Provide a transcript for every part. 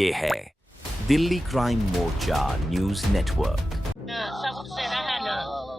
ये है दिल्ली क्राइम मोर्चा news network. सबसे रहा ना।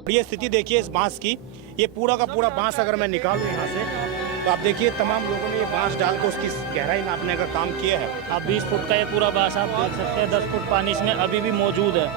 ये स्थिति देखिए इस बांस की, ये पूरा का पूरा बांस अगर मैं निकालूं यहाँ से तो आप देखिए तमाम लोगों ने ये बांस डाल के उसकी गहराई नापने का काम किया है। अब 20 फुट का ये पूरा बांस आप देख सकते हैं, 10 फुट पानी इसमें अभी भी मौजूद है।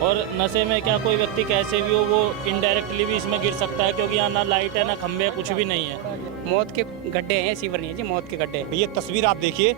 और नशे में क्या कोई व्यक्ति कैसे भी हो वो इनडायरेक्टली भी इसमें गिर सकता है, क्योंकि यहाँ ना लाइट है ना खंभे है, कुछ भी नहीं है। मौत के गड्ढे हैं, सीवर नहीं है जी, मौत के गड्ढे। ये तस्वीर आप देखिए,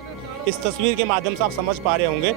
इस तस्वीर के माध्यम से आप समझ पा रहे होंगे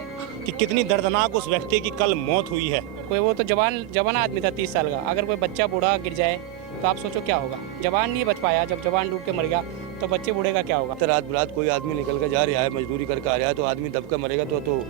कि कितनी दर्दनाक उस व्यक्ति की कल मौत हुई है। कोई वो तो जवान आदमी था 30 साल का, अगर कोई बच्चा बूढ़ा गिर जाए तो आप सोचो क्या होगा। जवान नहीं बच पाया, जब जवान डूब के मर गया तो बच्चे बूढ़े का क्या होगा। तो रात बिरात कोई आदमी निकल कर जा रहा है, मजदूरी करके आ रहा है, तो आदमी दब कर मरेगा तो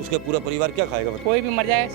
उसके पूरा परिवार क्या खाएगा। कोई भी मर जाए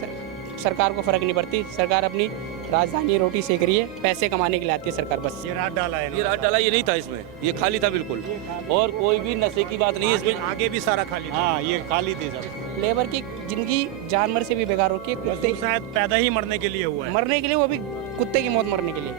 सरकार को फर्क नहीं पड़ती। सरकार अपनी राजधानी रोटी सेक रही है, पैसे कमाने के लिए आती है सरकार बस। ये रात डाला है, ये रात डाला, ये नहीं था इसमें, ये खाली था बिल्कुल, और कोई भी नशे की बात नहीं है इसमें। आगे भी सारा खाली था। हाँ, ये खाली थे सब। लेबर की जिंदगी जानवर से भी बेकार होती है। कुत्ते शायद पैदा ही मरने के लिए हुआ है। मरने के लिए, वो भी कुत्ते की मौत मरने के लिए,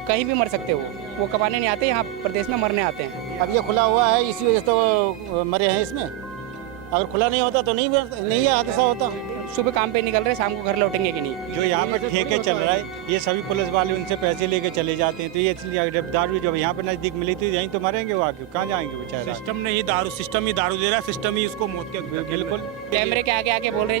कहीं भी मर सकते हो। वो कमाने नहीं आते, यहाँ प्रदेश में मरने आते हैं। अब ये खुला हुआ है, इसी वजह से तो मरे हैं इसमें। अगर खुला नहीं होता तो नहीं हादसा होता। सुबह काम पे निकल रहे, शाम को घर लौटेंगे कि नहीं। जो यहाँ पे ठेके चल रहा है, ये सभी पुलिस वाले उनसे पैसे लेके चले जाते हैं, तो ये इसलिए दारू जब यहाँ पे नजदीक मिली थी यहीं तो मरेंगे वो आके, कहाँ जाएंगे बेचारे। सिस्टम ही दारू दे रहा है, सिस्टम ही उसको मौत के बिल्कुल। कैमरे के आगे आके बोल रहे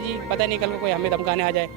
जी, पता नहीं कल को कोई हमें धमकाने आ जाए।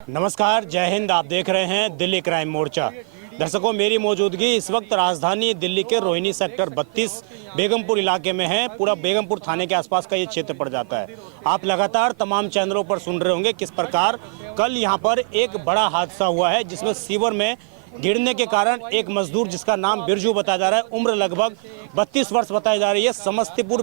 नमस्कार, जय हिंद। आप देख रहे हैं दिल्ली क्राइम मोर्चा। दर्शकों, मेरी मौजूदगी इस वक्त राजधानी दिल्ली के रोहिणी सेक्टर 32 बेगमपुर इलाके में है। पूरा बेगमपुर थाने के आसपास का ये क्षेत्र पड़ जाता है। आप लगातार तमाम चैनलों पर सुन रहे होंगे किस प्रकार कल यहाँ पर एक बड़ा हादसा हुआ है, जिसमें सीवर में गिरने के कारण एक मजदूर जिसका नाम बिरजू बताया जा रहा है, उम्र लगभग 32 वर्ष बताई जा रही है, समस्तीपुर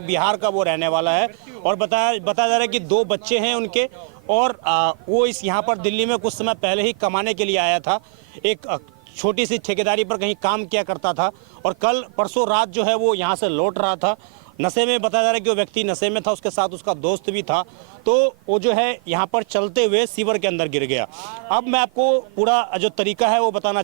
बिहार का वो रहने वाला है। और बताया जा रहा है कि 2 बच्चे हैं उनके, और वो इस यहाँ पर दिल्ली में कुछ समय पहले ही कमाने के लिए आया था। एक छोटी सी ठेकेदारी पर कहीं काम किया करता था, और कल परसों रात जो है वो यहाँ से लौट रहा था। नशे में बताया जा रहा है कि वो व्यक्ति नशे में था, उसके साथ उसका दोस्त भी था, तो वो जो है यहाँ पर चलते हुए सीवर के अंदर गिर गया। अब मैं आपको पूरा जो तरीका है वो बताना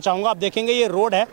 चाहूँगा। आप देखेंगे ये रोड है,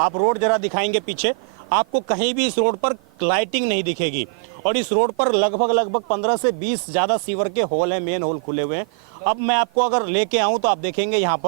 आप रोड जरा दिखाएंगे पीछे, आपको कहीं भी इस रोड पर लाइटिंग नहीं दिखेगी, और इस रोड पर लगभग 15 से 20 ज़्यादा सीवर के होल हैं, मेन होल खुले हुए हैं। अब मैं आपको अगर लेके आऊँ तो आप देखेंगे यहाँ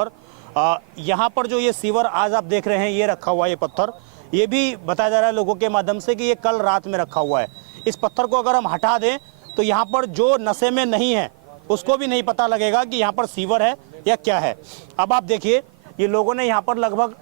पर जो ये सीवर आज आप देख रहे हैं, ये रखा हुआ है, ये पत्थर, ये भी बताया जा रहा है लोगों के माध्यम से कि ये कल रात में रखा हुआ है। इस पत्थर को अगर हम हटा दें तो यहाँ पर जो नशे में नहीं है उसको भी नहीं पता लगेगा कि यहाँ पर सीवर है या क्या है। अब आप देखिए, ये लोगों ने यहाँ पर लगभग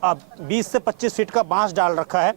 20 से 25 फीट का बांस डाल रखा है,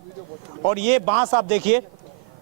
और ये बांस आप देखिए,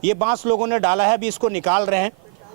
ये बांस लोगों ने डाला है, अभी इसको निकाल रहे हैं।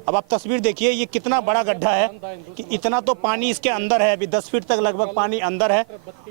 अब आप तस्वीर देखिए, ये कितना बड़ा गड्ढा है कि इतना तो पानी इसके अंदर है, अभी 10 फीट तक लगभग पानी अंदर है।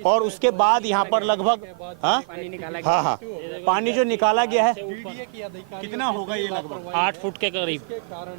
और उसके बाद यहाँ पर लगभग हाँ पानी जो निकाला गया है, कितना होगा ये? लगभग 8 फुट के करीब,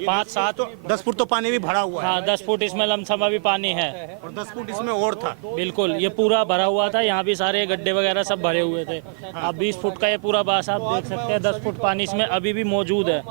5-7 10 फुट तो पानी भी भरा हुआ है। हाँ, 10 फुट इसमें लमसमा भी पानी है, और 10 फुट इसमें और था। बिल्कुल, ये पूरा भरा हुआ था, यहाँ भी सारे गड्ढे वगैरह सब भरे हुए थे। अब 20 फुट का ये पूरा बांस आप देख सकते हैं, 10 फुट पानी इसमें अभी भी मौजूद है।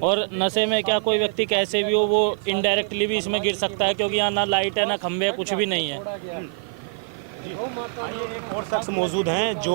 और नशे में क्या कोई व्यक्ति कैसे भी हो वो इनडायरेक्टली भी इसमें गिर सकता है, क्योंकि यहाँ ना लाइट है ना खंभे है, कुछ भी नहीं है। एक और शख्स मौजूद हैं जो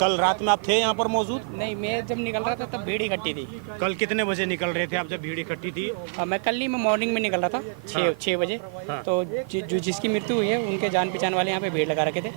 कल रात में आप थे यहाँ पर मौजूद? नहीं, मैं जब निकल रहा था तब भीड़ इकट्ठी थी। कल कितने बजे निकल रहे थे आप जब भीड़ इकट्ठी थी? मैं कल नहीं, मैं मॉर्निंग में निकल रहा था 6 बजे। तो जो जिसकी मृत्यु हुई है उनके जान पहचान वाले यहाँ पे भीड़ लगा रखे थे।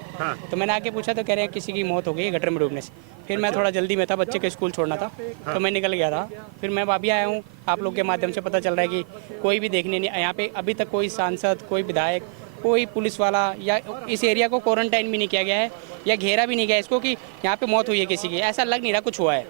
तो मैंने आके पूछा तो कह रहे हैं किसी की मौत हो गई गटर में डूबने से। फिर मैं थोड़ा जल्दी में था, बच्चे को स्कूल छोड़ना था, तो मैं निकल गया था। फिर मैं अभी आया हूँ, आप लोग के माध्यम से पता चल रहा है कि कोई भी देखने नहीं, यहाँ पे अभी तक कोई सांसद, कोई विधायक, कोई पुलिस वाला या इस एरिया को क्वारंटाइन भी नहीं किया गया है या घेरा भी नहीं गया इसको कि यहाँ पे मौत हुई है किसी की। ऐसा लग नहीं रहा कुछ हुआ है।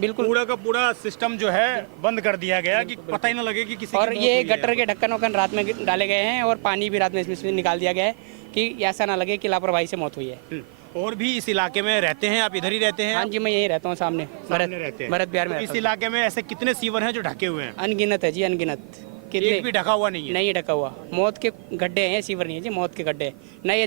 बिल्कुल पूरा का पूरा सिस्टम जो है बंद कर दिया गया कि पता ही ना लगे कि किसी और की मौत ये हुई है। गटर के ढक्कन वक्कन रात में डाले गए हैं, और पानी भी रात में इसमें से निकाल दिया गया है कि ऐसा ना लगे कि लापरवाही से मौत हुई है। और भी इस इलाके में रहते हैं आप? इधर ही रहते हैं? हाँ जी, मैं यही रहता हूँ, सामने रहते हैं। भरत बिहार में। इस इलाके में ऐसे कितने सीवर हैं जो ढके हुए हैं? अनगिनत है जी, अनगिनत। एक भी ढका हुआ नहीं है? नहीं ढका हुआ, मौत के गड्ढे हैं, सीवर नहीं है जी, मौत के गड्ढे। ना ये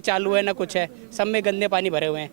चालू है ना कुछ है, सब में गंदे पानी भरे हुए हैं।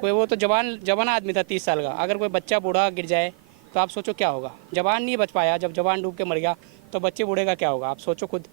कोई वो तो जवान आदमी था 30 साल का, अगर कोई बच्चा बूढ़ा गिर जाए तो आप सोचो क्या होगा। जवान नहीं बच पाया, जब जवान डूब के मर गया तो बच्चे बूढ़े का क्या होगा। आप सोचो खुद,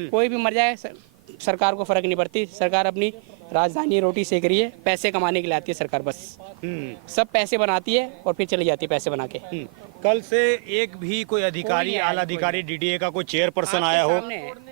कोई भी मर जाए सरकार को फर्क नहीं पड़ती। सरकार अपनी राजधानी रोटी सेक रही है, पैसे कमाने के लिए आती है सरकार बस। सब पैसे बनाती है और फिर चली जाती है पैसे बना के। कल से एक भी कोई अधिकारी, आला अधिकारी, डीडीए का कोई चेयरपर्सन आया हो?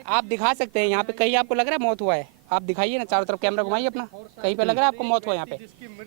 आप दिखा सकते हैं यहाँ पे, कहीं आपको लग रहा है मौत हुआ है? आप दिखाइए ना, चारों तरफ कैमरा घुमाइए अपना, कहीं पे लग रहा है आपको मौत हुआ? यहाँ पे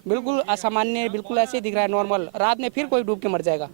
बिल्कुल असामान्य, बिल्कुल ऐसे ही दिख रहा है नॉर्मल। रात में फिर कोई डूब के मर जाएगा,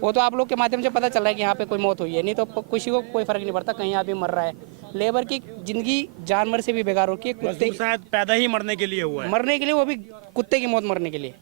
वो तो आप लोग के माध्यम से पता चल रहा है कि यहाँ पे कोई मौत हुई है, नहीं तो किसी को कोई फर्क नहीं पड़ता, कहीं आदमी मर रहा है। लेबर की जिंदगी जानवर से भी बेकार होती है। कुत्ते शायद पैदा ही मरने के लिए हुआ है, मरने के लिए, वो भी कुत्ते की मौत मरने के लिए।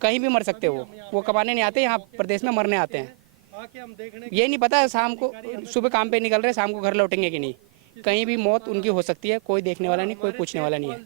कहीं भी मर सकते हो, वो कमाने नहीं आते, यहाँ प्रदेश में मरने आते हैं। ये नहीं पता शाम को, सुबह काम पे निकल रहे, शाम को घर लौटेंगे कि नहीं। कहीं भी मौत उनकी हो सकती है, कोई देखने वाला नहीं, कोई पूछने वाला नहीं है।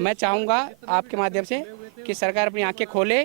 मैं चाहूँगा आपके माध्यम से कि सरकार अपनी आंखें खोले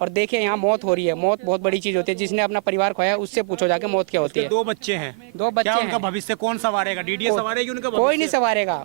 और देखे, यहाँ मौत हो रही है। मौत बहुत बड़ी चीज होती है, जिसने अपना परिवार खोया उससे पूछो जाके मौत क्या होती है। 2 बच्चे हैं, 2 बच्चे क्या हैं। उनका भविष्य कौन संवारेगा? डीडीए संवारेगी उनका भविष्य? कोई नहीं संवारेगा,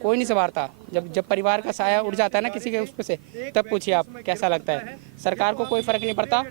कोई नहीं संवारता। जब परिवार का साया उड़ जाता है ना किसी के उस पे से, तब पूछिए आप कैसा लगता है। सरकार को कोई फर्क नहीं पड़ता।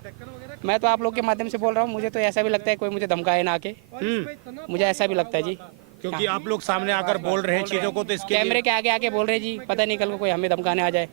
मैं तो आप लोग के माध्यम से बोल रहा हूँ, मुझे तो ऐसा भी लगता है कोई मुझे धमकाए ना आके। मुझे ऐसा भी लगता है जी, क्योंकि आप लोग सामने आकर बोल रहे हैं चीजों को, तो इसके कैमरे के आगे आके बोल रहे हैं जी, पता नहीं कल को कोई हमें धमकाने आ जाए,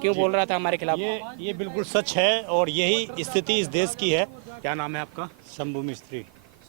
क्यों बोल रहा था हमारे खिलाफ। ये बिल्कुल सच है और यही स्थिति इस देश की है। क्या नाम है आपका? शंभू मिस्त्री।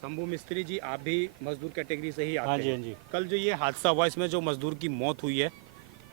शंभू मिस्त्री जी, आप भी मजदूर कैटेगरी से ही आते हाँ जी, हैं? हाँ जी। कल जो ये हादसा हुआ, इसमें जो मजदूर की मौत हुई है,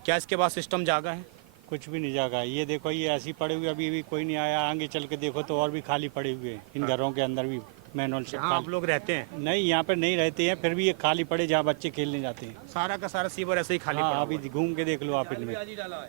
क्या इसके बाद सिस्टम जागा है? कुछ भी नहीं जागा। ये देखो, ये ऐसी पड़े हुए, अभी भी कोई नहीं आया। आगे चल के देखो तो और भी खाली पड़े हुए हैं। इन घरों के अंदर भी मैनुअल से आप लोग रहते हैं? नहीं, यहाँ पर नहीं रहते हैं, फिर भी ये खाली पड़े जहाँ बच्चे खेलने जाते हैं। सारा का सारा सीवर ऐसे ही खाली हाँ, पड़ा अभी घूम के देख लो आप इनमें।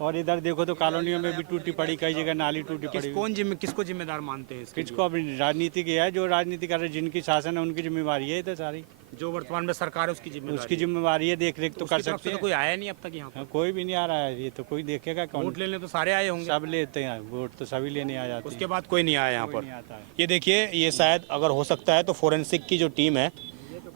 और इधर देखो तो कॉलोनियों में भी टूटी पड़ी, कई जगह नाली टूटी पड़ी। किसको जिम्मेदार मानते हैं इसके लिए? किसको? अपनी राजनीति की है, जो राजनीति कर रहे, जिनकी शासन है उनकी जिम्मेवारी है। तो सारी जो वर्तमान में सरकार है उसकी जिम्मेवारी है, देख रेख तो कर सकते हैं। कोई आया नहीं अब तक यहाँ? हाँ, कोई भी नहीं आ रहा है। ये तो कोई देखेगा कौन? वोट लेने तो सारे आए होंगे। सब लेते हैं वोट, तो सभी लेने आ जाते हैं। उसके बाद कोई नहीं आया यहाँ कोई पर। नहीं आता है। ये देखिए, ये शायद अगर हो सकता है तो फोरेंसिक की जो टीम है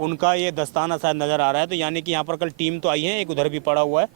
उनका ये दस्ताना शायद नज़र आ रहा है। तो यानी कि यहाँ पर कल टीम तो आई है, एक उधर भी पड़ा हुआ है।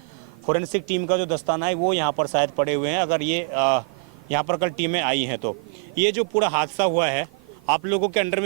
फोरेंसिक टीम का जो दस्ताना है वो यहाँ पर शायद पड़े हुए हैं। अगर ये यहाँ पर कल टीमें आई हैं तो ये जो पूरा हादसा हुआ है, आप लोगों के अंदर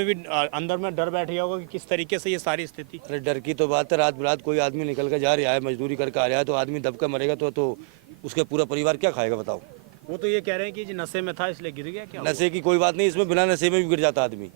में डर बैठ गया होगा कि किस तरीके से ये सारी स्थिति? अरे डर की तो बात है, रात बिरात कोई आदमी निकल के जा रहा है, मजदूरी करके आ रहा है, तो आदमी दब कर मरेगा तो उसके पूरा परिवार क्या खाएगा बताओ? वो तो ये कह रहे हैं कि नशे में था इसलिए गिर गया। क्या नशे की कोई बात नहीं, इसमें बिना नशे में भी गिर जाता आदमी।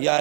या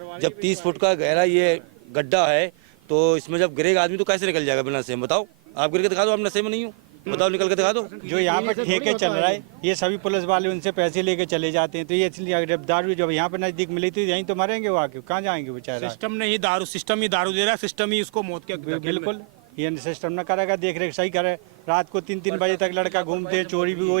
जब 30 फुट का गहरा ये गड्ढा है तो इसमें जब गिरेगा आदमी तो कैसे निकल जाएगा बिना नशे में? बताओ, आप गिर के दिखा दो, आप नशे में नहीं हो, बताओ, निकल के दिखा दो। जो यहाँ पर ठेके चल रहा है, ये सभी पुलिस वाले उनसे पैसे लेके चले जाते हैं। तो ये इसलिए गिरफ्तार भी जब यहाँ पे नजदीक मिली थी, यहीं तो मरेंगे वो आके, कहाँ जाएंगे बेचारा? सिस्टम ने ही सिस्टम ही दारू दे रहा है, सिस्टम ही इसको मौत के बिल्कुल, ये सिस्टम न करेगा, देख रेख सही करे। रात को 3-3 बजे तक लड़का घूमते हैं, चोरी भी हो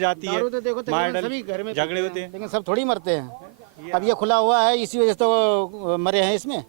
जाती है, सभी घर में झगड़े होते हैं, लेकिन सब थोड़ी मरते हैं। अब ये खुला हुआ है, इसी वजह से तो मरे हैं इसमें।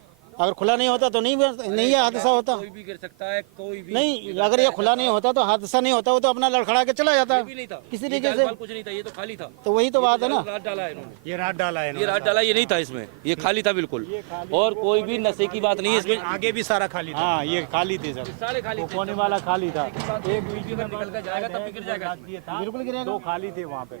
अगर खुला नहीं होता तो नहीं ये हादसा होता। कोई भी गिर सकता है, कोई भी नहीं, अगर ये खुला नहीं होता तो हादसा नहीं होता, वो तो अपना लड़खड़ा के चला जाता किसी तरीके से। कुछ नहीं था, ये तो खाली था। तो वही तो बात है ना, रात डाला है इन्होंने, ये रात डाला है ये रात डाला, ये नहीं था इसमें, ये खाली था बिल्कुल। और कोई भी नशे की बात नहीं है इसमें। आगे भी सारा खाली था। हाँ, ये खाली थे सब, सारे खाली वो कोने वाला खाली था, एक बीच में निकल कर जाएगा तब भी गिर जाएगा। बिल्कुल गिरेगा। 2 खाली थे वहाँ पे।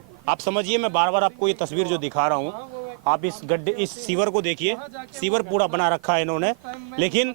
आप समझिए, मैं बार बार आपको ये तस्वीर जो दिखा रहा हूँ, आप इस गड्ढे, इस सीवर को देखिए। सीवर पूरा बना रखा है इन्होंने, लेकिन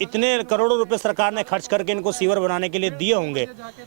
इतने करोड़ों रुपए सरकार ने खर्च करके इनको सीवर बनाने के लिए दिए होंगे।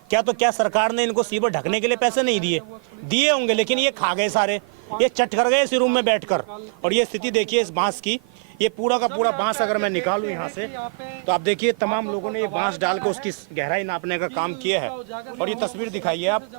क्या सरकार ने इनको सीवर ढकने के लिए पैसे नहीं दिए होंगे, लेकिन ये खा गए सारे, ये चट कर गए इस रूम में बैठकर। और ये स्थिति देखिए इस बांस की, ये पूरा का पूरा बांस अगर मैं निकालूं यहाँ से तो आप देखिए तमाम लोगों ने ये बांस डाल के उसकी गहराई नापने का काम किया है। और ये तस्वीर दिखाइए आप,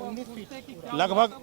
लगभग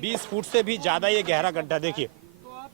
20 फुट से भी ज़्यादा ये गहरा गड्ढा देखिए,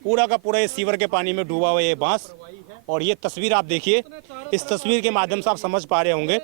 पूरा का पूरा ये सीवर के पानी में डूबा हुआ ये बांस। और ये तस्वीर आप देखिए, इस तस्वीर के माध्यम से आप समझ पा रहे होंगे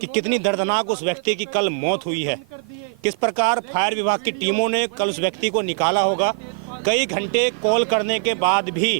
कि कितनी दर्दनाक उस व्यक्ति की कल मौत हुई है। किस प्रकार फायर विभाग की टीमों ने कल उस व्यक्ति को निकाला होगा। कई घंटे कॉल करने के बाद भी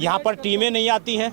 यहाँ पर टीमें नहीं आती हैं।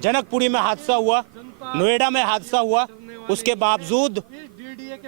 जनकपुरी में हादसा हुआ, नोएडा में हादसा हुआ, उसके बावजूद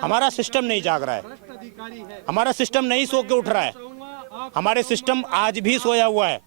हमारा सिस्टम नहीं जाग रहा है, हमारा सिस्टम नहीं सो के उठ रहा है, हमारे सिस्टम आज भी सोया हुआ है।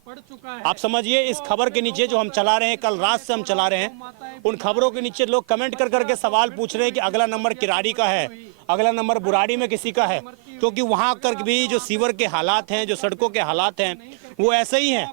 आप समझिए, इस खबर के नीचे जो हम चला रहे हैं, कल रात से हम चला रहे हैं, उन खबरों के नीचे लोग कमेंट कर करके सवाल पूछ रहे हैं कि अगला नंबर किराड़ी का है, अगला नंबर बुराड़ी में किसी का है, क्योंकि वहां कर भी जो सीवर के हालात हैं, जो सड़कों के हालात हैं, वो ऐसे ही हैं।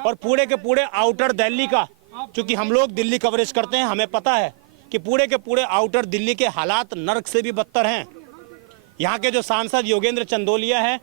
और पूरे के पूरे आउटर दिल्ली का, चूंकि हम लोग दिल्ली कवरेज करते हैं, हमें पता है कि पूरे के पूरे आउटर दिल्ली के हालात नर्क से भी बदतर हैं। यहाँ के जो सांसद योगेंद्र चंदोलिया है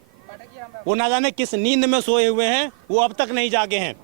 वो ना जाने किस नींद में सोए हुए हैं, वो अब तक नहीं जागे हैं।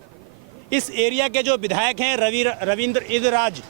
इस एरिया के जो विधायक हैं रविंद्र इदराज,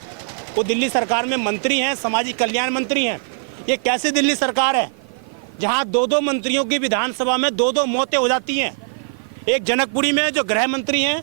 वो दिल्ली सरकार में मंत्री हैं, सामाजिक कल्याण मंत्री हैं। ये कैसे दिल्ली सरकार है जहाँ 2-2 मंत्रियों की विधानसभा में 2-2 मौतें हो जाती हैं। एक जनकपुरी में जो गृह मंत्री हैं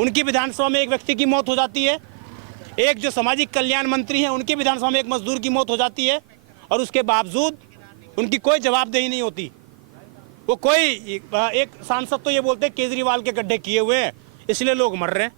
उनकी विधानसभा में एक व्यक्ति की मौत हो जाती है, एक जो सामाजिक कल्याण मंत्री हैं उनकी विधानसभा में एक मजदूर की मौत हो जाती है, और उसके बावजूद उनकी कोई जवाबदेही नहीं होती। वो कोई एक सांसद तो ये बोलते हैं केजरीवाल के गड्ढे किए हुए हैं इसलिए लोग मर रहे हैं।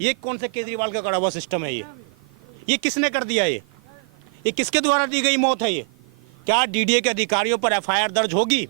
ये कौन सा केजरीवाल का कड़ा हुआ सिस्टम है? ये किसने कर दिया? ये किसके द्वारा दी गई मौत है? ये क्या डीडीए के अधिकारियों पर एफआईआर दर्ज होगी,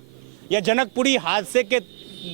या जनकपुरी हादसे के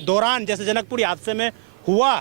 दौरान, जैसे जनकपुरी हादसे में हुआ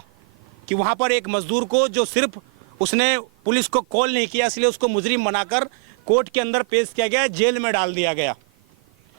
कि वहाँ पर एक मजदूर को जो सिर्फ उसने पुलिस को कॉल नहीं किया इसलिए उसको मुजरिम बनाकर कोर्ट के अंदर पेश किया गया, जेल में डाल दिया गया।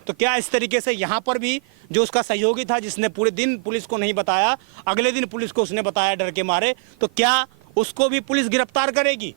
तो क्या इस तरीके से यहाँ पर भी जो उसका सहयोगी था जिसने पूरे दिन पुलिस को नहीं बताया, अगले दिन पुलिस को उसने बताया डर के मारे, तो क्या उसको भी पुलिस गिरफ्तार करेगी?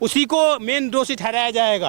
उसी को मेन दोषी ठहराया जाएगा।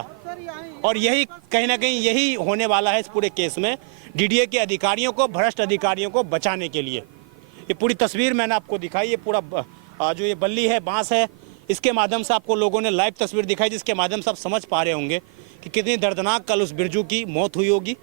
और यही कहीं ना कहीं यही होने वाला है इस पूरे केस में, डीडीए के अधिकारियों को, भ्रष्ट अधिकारियों को बचाने के लिए। ये पूरी तस्वीर मैंने आपको दिखाई, ये पूरा जो ये बल्ली है, बांस है, इसके माध्यम से आपको लोगों ने लाइव तस्वीर दिखाई, जिसके माध्यम से आप समझ पा रहे होंगे कि कितनी दर्दनाक कल उस बिरजू की मौत हुई होगी,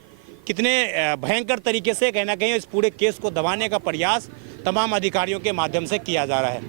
कितने भयंकर तरीके से कहीं ना कहीं इस पूरे केस को दबाने का प्रयास तमाम अधिकारियों के माध्यम से किया जा रहा है।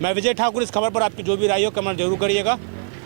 मैं विजय ठाकुर, इस खबर पर आपकी जो भी राय हो कमेंट जरूर करिएगा।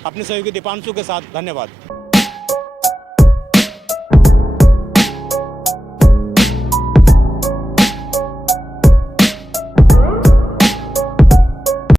अपने सहयोगी दीपांशु के साथ धन्यवाद।